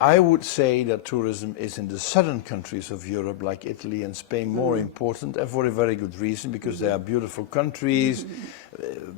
I would say that tourism is in the southern countries of Europe, like Italy and Spain, more important, and for a very good reason, because they are beautiful countries.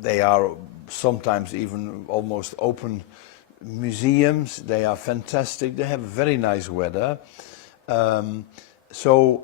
They are sometimes even almost open museums. They are fantastic. They have very nice weather. So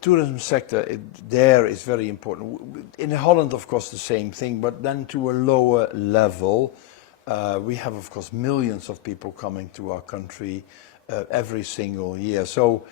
tourism sector there is very important. In Holland, of course, the same thing, but then to a lower level. We have, of course, millions of people coming to our country every single year. So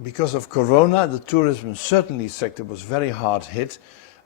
because of Corona, the tourism certainly sector was very hard hit.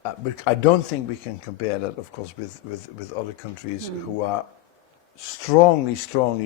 But I don't think we can compare that, of course, with other countries who are strongly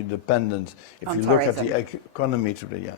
dependent, if you look at the economy today.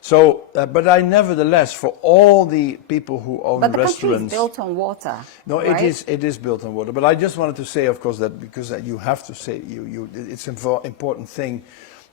So, but I nevertheless, for all the people who own restaurants... But the country is built on water, No, right? it is built on water. But I just wanted to say, of course, that because you have to say, it's an important thing,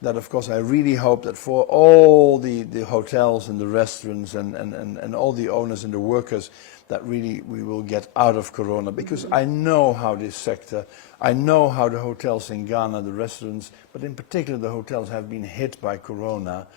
that of course I really hope that for all the hotels and the restaurants and all the owners and the workers, that really we will get out of Corona, because I know how this sector, I know how the hotels in Ghana, the restaurants, but in particular the hotels have been hit by Corona.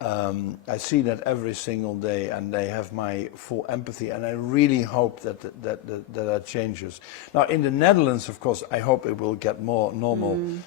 I see that every single day, and they have my full empathy, and I really hope that changes. Now in the Netherlands, of course, I hope it will get more normal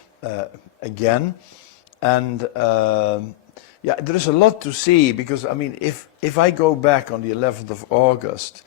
again. And yeah, there is a lot to see, because I mean, if I go back on the 11th of August,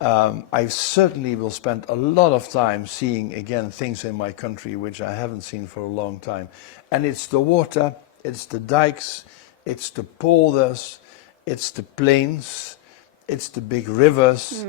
I certainly will spend a lot of time seeing again things in my country which I haven't seen for a long time. And it's the water, it's the dikes, it's the polders, it's the plains, it's the big rivers.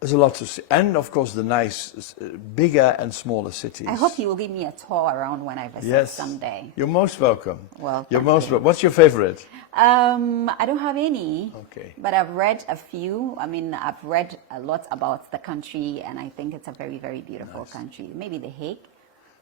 There's a lot to see. And of course the nice, bigger and smaller cities. I hope you will give me a tour around when I visit someday. You're most welcome. Well, you're most welcome. What's your favorite? I don't have any. Okay. But I've read a few. I mean, I've read a lot about the country, and I think it's a very, very beautiful country. Maybe The Hague.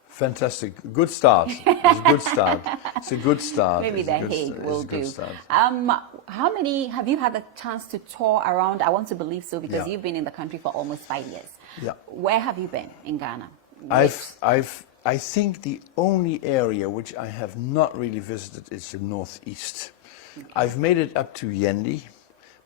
Fantastic. Good start. It's a good start. It's a good start. Maybe The Hague will do. How many have you had the chance to tour around? I want to believe so, because you've been in the country for almost 5 years. Yeah. Where have you been in Ghana? I think the only area which I have not really visited is the northeast. Okay. I've made it up to Yendi,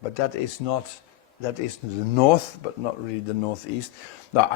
but that is the north, but not really the northeast. Now,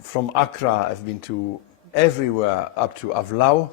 from Accra, I've been to everywhere up to Avlau,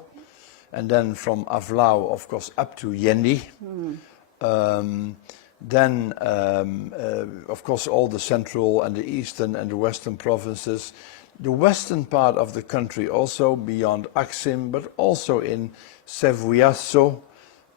and then from Avlau, of course, up to Yendi. Then, of course, all the central and the eastern and the western provinces. The western part of the country also, beyond Axim, but also in Sevuyaso,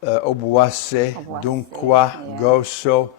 Obuase, Dunkwa, Goso,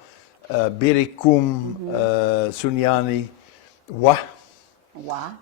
Birikum, Sunyani, Wa.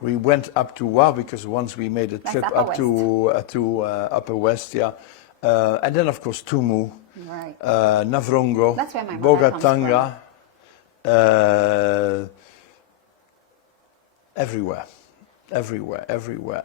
We went up to Wa because once we made a trip up to Upper West, and then of course Tumu, Navrongo, Bogatanga, everywhere,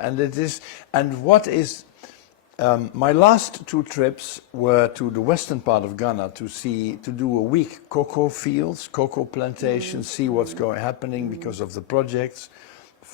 and my last 2 trips were to the western part of Ghana to do a week cocoa fields, cocoa plantations, see what's happening because of the projects.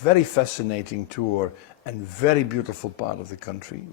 Very fascinating tour and very beautiful part of the country,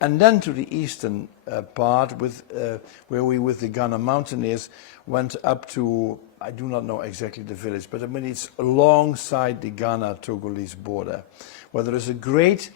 And then to the eastern part where we with the Ghana mountaineers went up to, I do not know exactly the village, but I mean it's alongside the Ghana-Togolese border, where there is a great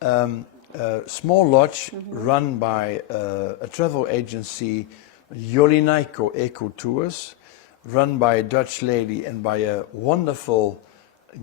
small lodge run by a travel agency, Jolinaiko Eco Tours, run by a Dutch lady and by a wonderful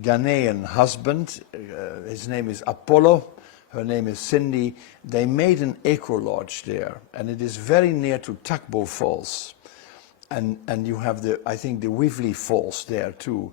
Ghanaian husband. His name is Apollo, her name is Cindy. They made an eco lodge there, and it is very near to Takbo Falls. And you have I think the Wivley Falls there too.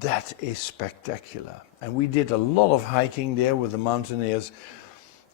That is spectacular. And we did a lot of hiking there with the mountaineers,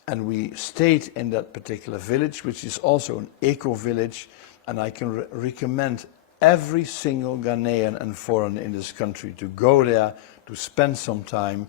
and we stayed in that particular village, which is also an eco village, and I can recommend every single Ghanaian and foreigner in this country to go there, to spend some time.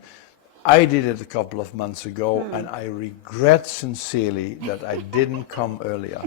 I did it a couple of months ago, and I regret sincerely that I didn't come earlier.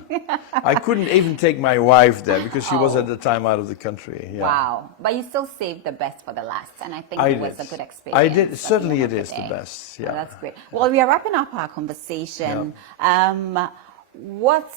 I couldn't even take my wife there because she was at the time out of the country. Yeah. Wow. But you still saved the best for the last, and I think it was a good experience. I did. Certainly it is the best. Yeah. Oh, that's great. Well, we are wrapping up our conversation. Yeah. What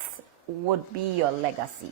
would be your legacy?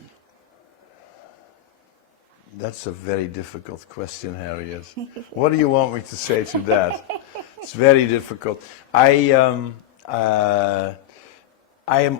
That's a very difficult question, Harriet. What do you want me to say to that? It's very difficult. I am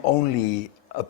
only a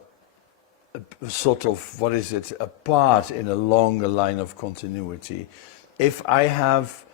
sort of, what is it, a part in a longer line of continuity. If I have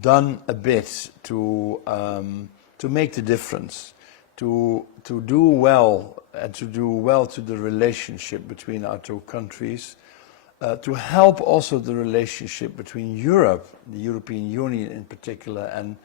done a bit to make the difference, to do well, and to do well to the relationship between our two countries, to help also the relationship between Europe, the European Union in particular, and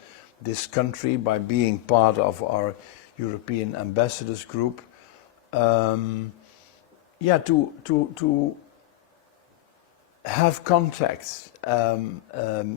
this country by being part of our European ambassadors group. To have contacts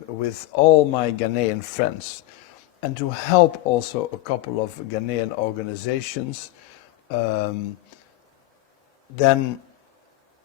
with all my Ghanaian friends, and to help also a couple of Ghanaian organizations, then,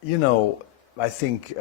you know, I think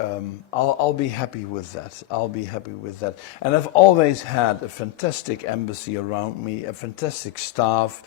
I'll be happy with that. I'll be happy with that. And I've always had a fantastic embassy around me, a fantastic staff,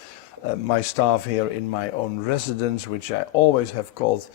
my staff here in my own residence, which I always have called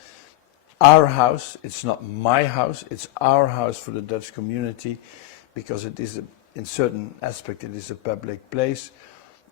our house. It's not my house, it's our house for the Dutch community, because it is, in certain aspect, it is a public place.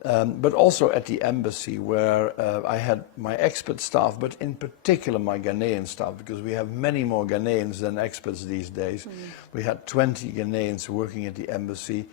But also at the embassy, where I had my expert staff, but in particular my Ghanaian staff, because we have many more Ghanaians than experts these days. We had 20 Ghanaians working at the embassy.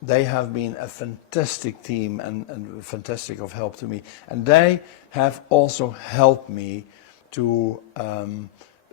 They have been a fantastic team and fantastic of help to me. And they have also helped me to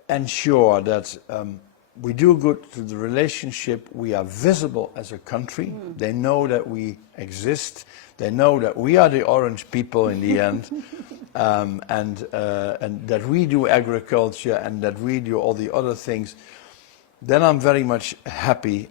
ensure that we do good to the relationship. We are visible as a country. They know that we exist. They know that we are the orange people in the end, and that we do agriculture and that we do all the other things. Then I'm very much happy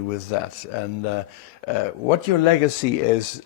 with that. And what your legacy is,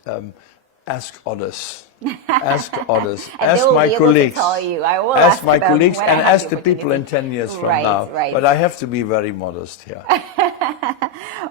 ask others. Ask others. Ask my colleagues. Ask my colleagues and ask the people in 10 years from now. Right. But I have to be very modest here.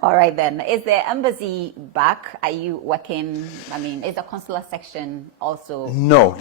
All right then. Is the embassy back? Are you working? I mean, is the consular section also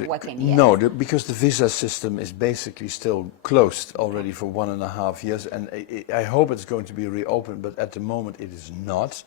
working yet? No, because the visa system is basically still closed already for 1.5 years, and I hope it's going to be reopened, but at the moment it is not.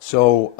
So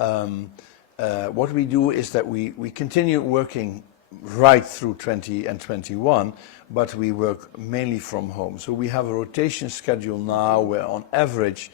what we do is that we continue working right through 20 and 21, but we work mainly from home. So we have a rotation schedule now where on average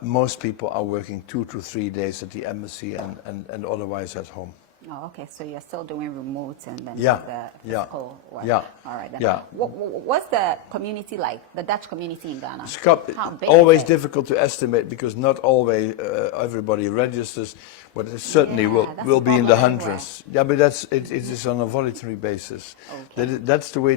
most people are working 2 to 3 days at the embassy and otherwise at home. Oh, okay. So you're still doing remote and then the physical work. Yeah. All right. Then. Yeah. What's the community like? The Dutch community in Ghana? It's always difficult to estimate because not always everybody registers, but it certainly will be in the hundreds. Yeah, but it is on a voluntary basis. Okay. That's the way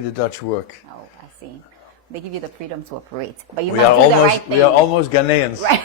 the Dutch work. Oh, I see. They give you the freedom to operate, but you must do the right thing. We are almost Ghanaians. Right.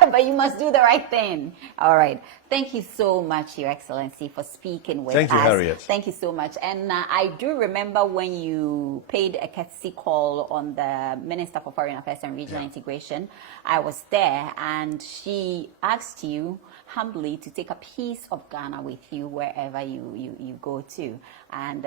But you must do the right thing. All right. Thank you so much, Your Excellency, for speaking with us. Thank you, Harriet. Thank you so much. And I do remember when you paid a courtesy call on the Minister for Foreign Affairs and Regional Integration. I was there, and she asked you humbly to take a piece of Ghana with you wherever you go to. And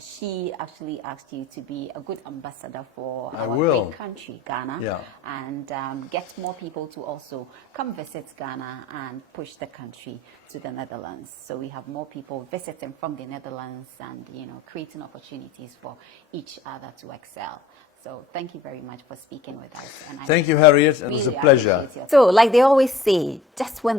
she actually asked you to be a good ambassador for our great country, Ghana, and get more people to also come visit Ghana and push the country country to the Netherlands. So we have more people visiting from the Netherlands and, creating opportunities for each other to excel. So thank you very much for speaking with us. And thank you, Harriet. It was a pleasure. So like they always say, just when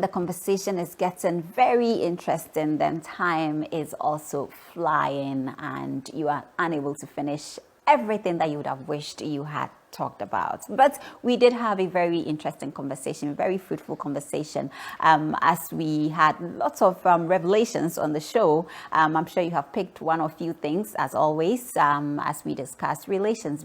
the conversation is getting very interesting, then time is also flying and you are unable to finish everything that you would have wished you had talked about. But we did have a very interesting conversation, a very fruitful conversation, as we had lots of revelations on the show. I'm sure you have picked one or few things, as always, as we discussed relations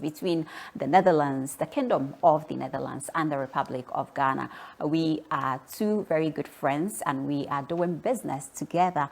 between the Netherlands, the Kingdom of the Netherlands, and the Republic of Ghana. We are two very good friends, and we are doing business together,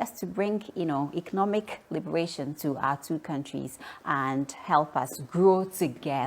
just to bring, economic liberation to our two countries and help us grow together.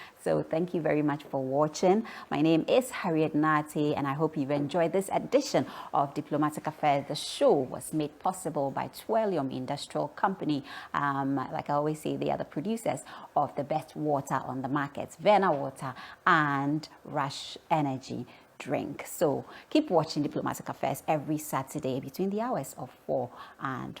So thank you very much for watching. My name is Harriet Nati, and I hope you've enjoyed this edition of Diplomatic Affairs. The show was made possible by Twelium Industrial Company. Like I always say, they are the producers of the best water on the market, Vena Water and Rush Energy Drink. So keep watching Diplomatic Affairs every Saturday between the hours of 4 and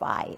5.